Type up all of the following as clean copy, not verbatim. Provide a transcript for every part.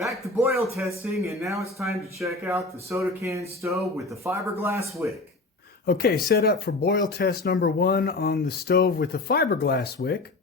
Back to boil testing, and now it's time to check out the soda can stove with the fiberglass wick. Okay, set up for boil test number 1 on the stove with the fiberglass wick.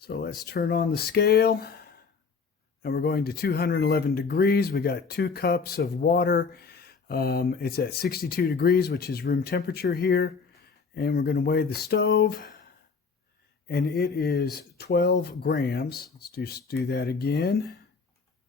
So let's turn on the scale, and we're going to 211 degrees. We got 2 cups of water. It's at 62 degrees, which is room temperature here. And we're going to weigh the stove, and it is 12 grams. Let's just do that again,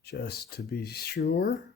just to be sure.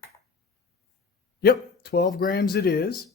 Yep, 12 grams it is.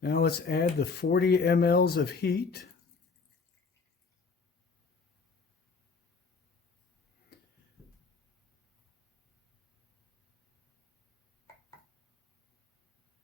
Now let's add the 40 mLs of heat.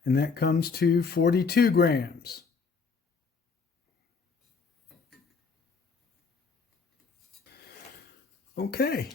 And that comes to 42 grams. Okay,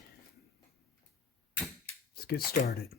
let's get started.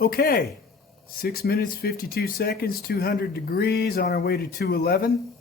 Okay, 6 minutes, 52 seconds, 200 degrees, on our way to 211.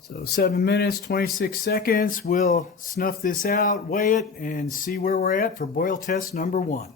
So 7 minutes, 26 seconds, we'll snuff this out, weigh it, and see where we're at for boil test number 1.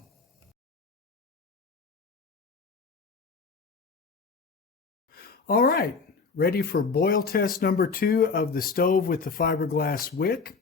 All right, ready for boil test number 2 of the stove with the fiberglass wick.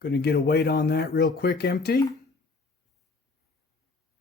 Going to get a weight on that real quick, empty.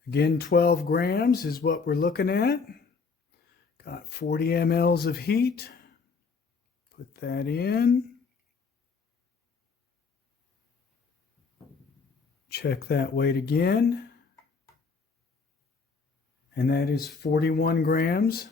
Again, 12 grams is what we're looking at. Got 40 mLs of heat. Put that in. Check that weight again. And that is 41 grams.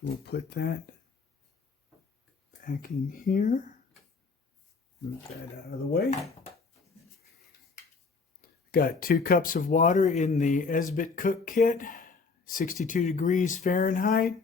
We'll put that back in here. Move that out of the way. Got 2 cups of water in the Esbit Cook Kit, 62 degrees Fahrenheit.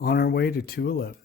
On our way to 211.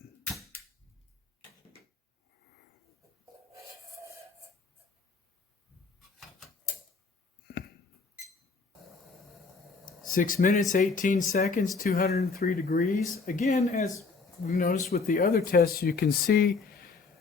Six minutes, 18 seconds, 203 degrees. Again, as you noticed with the other tests, you can see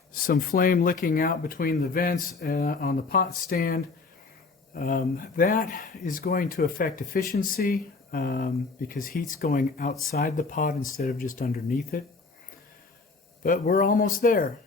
some flame licking out between the vents on the pot stand. That is going to affect efficiency. Because heat's going outside the pot instead of just underneath it. But we're almost there.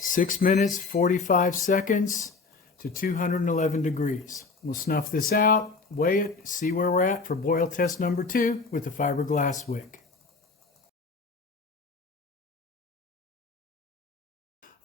Six minutes, 45 seconds to 211 degrees. We'll snuff this out, weigh it, see where we're at for boil test number 2 with the fiberglass wick.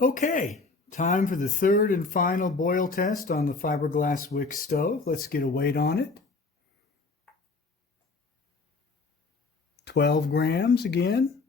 Okay. Time for the 3rd and final boil test on the fiberglass wick stove. Let's get a weight on it. 12 grams again.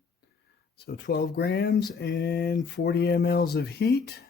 So 12 grams and 40 mLs of heat.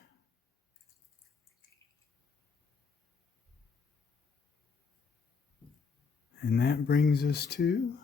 And that brings us to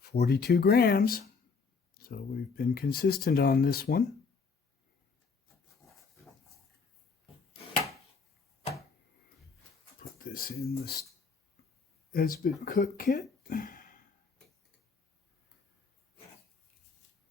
42 grams. So we've been consistent on this one. Put this in the Esbit Cook Kit.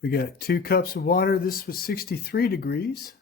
We got 2 cups of water. This was 63 degrees.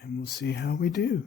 And we'll see how we do.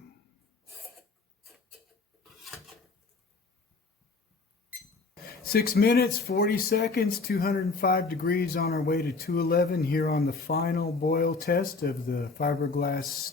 Six minutes, 40 seconds, 205 degrees, on our way to 211 here on the final boil test of the fiberglass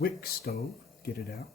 wick stove. Get it out.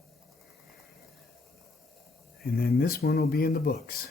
And then this one will be in the books.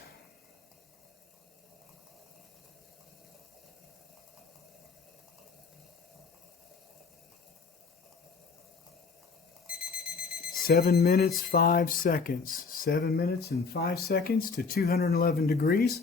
Seven minutes, 5 seconds. 7 minutes and 5 seconds to 211 degrees.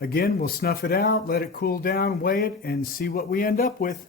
Again, we'll snuff it out, let it cool down, weigh it, and see what we end up with.